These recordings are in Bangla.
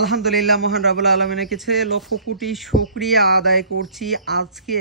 আলহামদুলিল্লাহ, মহান রব্বুল আলামিনের কাছে লক্ষ কোটি শুকরিয়া আদায় করছি। আজকে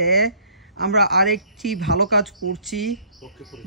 আমরা আরেকটি ভালো কাজ করছি।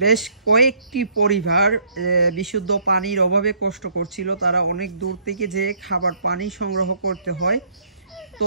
বেশ কয়েকটি পরিবার বিশুদ্ধ পানির অভাবে কষ্ট করছিল, তারা অনেক দূর থেকে যে খাবার পানি সংগ্রহ করতে হয়। তো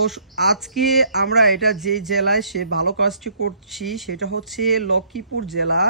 আজকে আমরা এটা যে জেলায় সে ভালো কাজটি করছি সেটা হচ্ছে লক্ষ্মীপুর জেলা,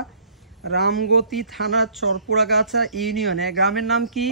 রামগতি থানা, চরপুরাগাছা ইউনিয়নে। গ্রামের নাম কি?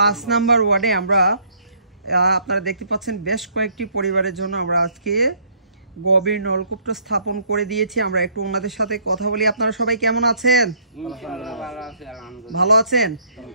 5 নম্বর ওয়ার্ডে আমরা আপনারা দেখতে পাচ্ছেন বেশ কয়েকটি পরিবারের জন্য আমরা আজকে গভীর নলকূপটা স্থাপন করে দিয়েছি। আমরা একটু ওনাদের সাথে কথা বলি। আপনারা সবাই কেমন আছেন? ভালো আছেন?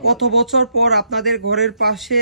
কত বছর পর আপনাদের ঘরের পাশে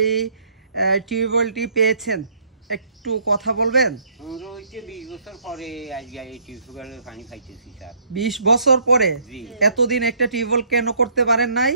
এই টিউবওয়েলটি পেয়েছেন, একটু কথা বলবেন? 20 বছর পরে? এতদিন একটা টিউবওয়েল কেন করতে পারেন নাই?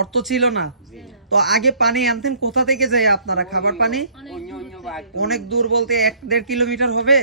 অর্থ ছিল না। তো আগে পানি আনতেন কোথা থেকে যাই আপনারা? খাবার পানি অনেক দূর বলতে 1-1.5 কিলোমিটার হবে,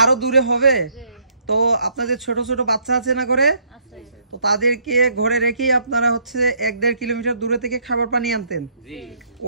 আরো দূরে হবে। তো আপনাদের ছোট ছোট বাচ্চা আছে না ঘরে? তো তাদেরকে ঘরে রেখেই আপনারা হচ্ছে 1-1.5 কিলোমিটার দূরে থেকে খাবার পানি আনতেন,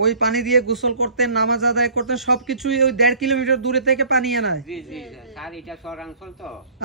ওই পানি দিয়ে গোসল করতেন, নামাজ আদায় করতেন, সবকিছুই ওই 1.5 কিলোমিটার দূরে থেকে পানি আনায়।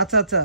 আচ্ছা আচ্ছা।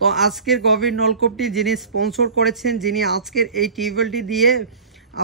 তো আজকের গভীর নলকূপটি যিনি স্পন্সর করেছেন, যিনি আজকের এই টিউবওয়েলটি দিয়ে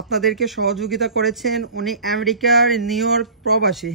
আপনাদেরকে সহযোগিতা করেছেন, উনি আমেরিকার নিউ ইয়র্ক প্রবাসী,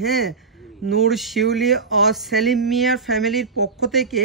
নূর শিউলি ও সেলিম মিয়ার ফ্যামিলির পক্ষ থেকে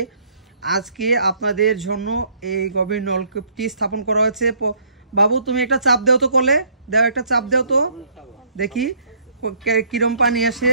আজকে আপনাদের জন্য এই গভীর নলকূপটি স্থাপন করা হয়েছে। বাবু, তুমি একটা চাপ দাও তো, কোলে দাও, একটা চাপ দাও তো দেখি কিরম পানি আসে।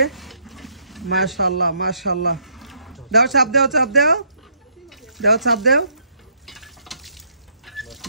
মাশাআল্লাহ মাশাআল্লাহ, দাও চাপ দাও, চাপ দাও, দাও চাপ দাও।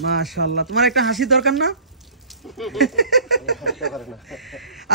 মাশাআল্লাহ, তোমার একটা হাসি দরকার না?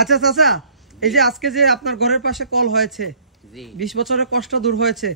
আচ্ছা চাচা, এই যে আজকে যে আপনার ঘরের পাশে কল হয়েছে, 20 বছরের কষ্ট দূর হয়েছে,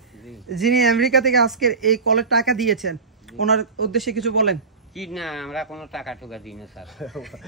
যিনি আমেরিকা থেকে আজকের এই কলের টাকা দিয়েছেন, ওনার উদ্দেশ্যে কিছু বলেন। কি না, আমরা কোনো টাকা টোকা দিই না স্যার।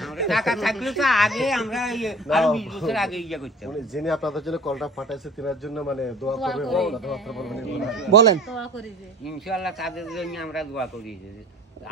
আমরা টাকা থাকলে তো আগে আমরা আর 20 বছর আগে ইয়া করতাম। যিনি আপনাদের জন্য কলটা পাঠাইছে তিনার জন্য মানে দোয়া করবেন, বলেন। দোয়া করি যে ইনশাআল্লাহ তাদের জন্য আমরা দোয়া করি যে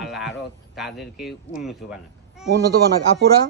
আল্লাহ আরো তাদেরকে উন্নত বানাক। আপুরা,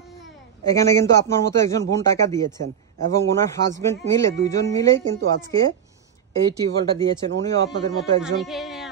এখানে কিন্তু আপনার মতো একজন বোন টাকা দিয়েছেন এবং ওনার হাজবেন্ড মিলে, দুইজন মিলেই কিন্তু আজকে এই টিউবওয়েলটা দিয়েছেন। উনিও আপনাদের মতো একজন।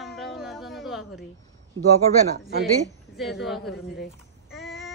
আমরা ওনার জন্য দোয়া করি। দোয়া করবে না আন্টি?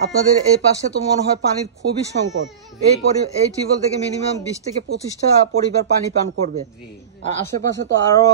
আপনাদের এই পাশে তো মনে হয় পানির খুবই সংকট। এই টিউবওয়েল থেকে মিনিমাম 20 থেকে 25টা পরিবার পানি পান করবে। আর আশেপাশে তো আরো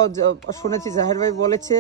শুনেছি, জাহের ভাই বলেছে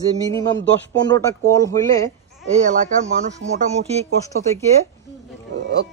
যে মিনিমাম 10-15টা কল হইলে এই এলাকার মানুষ মোটামুটি কষ্ট থেকে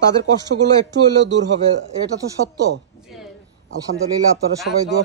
তাদের কষ্টগুলো একটু হলেও দূর হবে। এটা তো সত্য। আলহামদুলিল্লাহ, আপনারা সবাই দোয়া।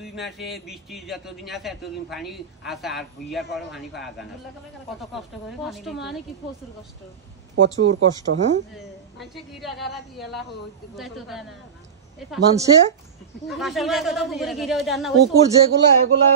2 মাসে বৃষ্টি যতদিন আছে এতদিন পানি আছে, আর ভুইয়ার পরে পানি পাওয়া যায় না। কত কষ্ট করে, কষ্ট মানে কি প্রচুর কষ্ট, প্রচুর কষ্ট। হ্যাঁ, আচ্ছা গিরা গারা দিয়ালা হইতে যাইতো না মানছে পুকুর যেগুলা, এগুলা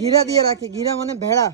ঘিরা দিয়ে রাখে। ঘিরা মানে ভেড়া।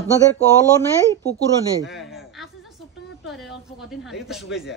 আপনাদের কলও নেই, পুকুরও নেই।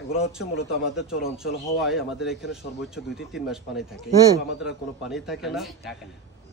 এগুলো হচ্ছে মূলত আমাদের চর অঞ্চল হওয়ায় আমাদের এখানে সর্বোচ্চ 2-3 মাস পানি থাকে, আমাদের আর কোনো পানি থাকে না।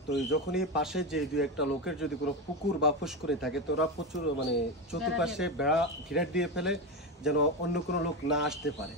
তো যখনই পাশে যে 2-1টা লোকের যদি কোনো পুকুর বা ফুসকুড়ি থাকে, তো ওরা প্রচুর মানে চতুর্পাশে বেড়া ঘিরা দিয়ে ফেলে যেন অন্য কোনো লোক না আসতে পারে।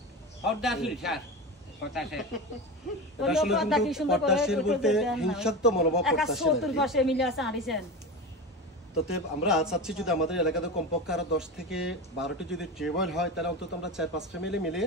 আমরা চাচ্ছি যদি আমাদের এলাকাতে কমপক্ষে আরো 10 থেকে 12টি যদি টিউবওয়েল হয়, তাহলে অন্তত আমরা 4-5টা মিলে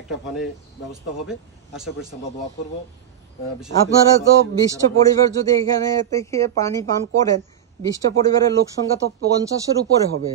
একটা পানির ব্যবস্থা হবে। আশা করছি, আমরা দোয়া করবো। আপনারা তো 20টা পরিবার যদি এখানে থেকে পানি পান করেন, 20টা পরিবারের লোক সংখ্যা তো 50-এর উপরে হবে।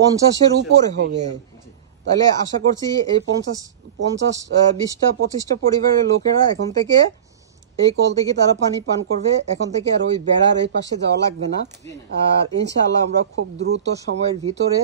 50-এর উপরে হবে। তাহলে আশা করছি এই 20-টা-25টা পরিবারের লোকেরা এখন থেকে এই কল থেকে তারা পানি পান করবে। এখন থেকে আর ওই বেড়ার ওই পাশে যাওয়া লাগবে না। আর ইনশাআল্লাহ আমরা খুব দ্রুত সময়ের ভিতরে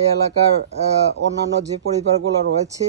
এই এলাকার অন্যান্য যে পরিবারগুলো রয়েছে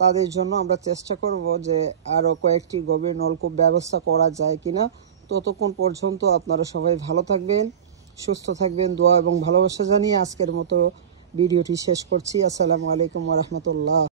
তাদের জন্য আমরা চেষ্টা করব যে আরো কয়েকটি গভীর নলকূপ ব্যবস্থা করা যায় কিনা। ততক্ষণ পর্যন্ত আপনারা সবাই ভালো থাকবেন, সুস্থ থাকবেন। দোয়া এবং ভালোবাসা জানিয়ে আজকের মতো ভিডিওটি শেষ করছি। আসসালামু আলাইকুম ওয়া রাহমাতুল্লাহ।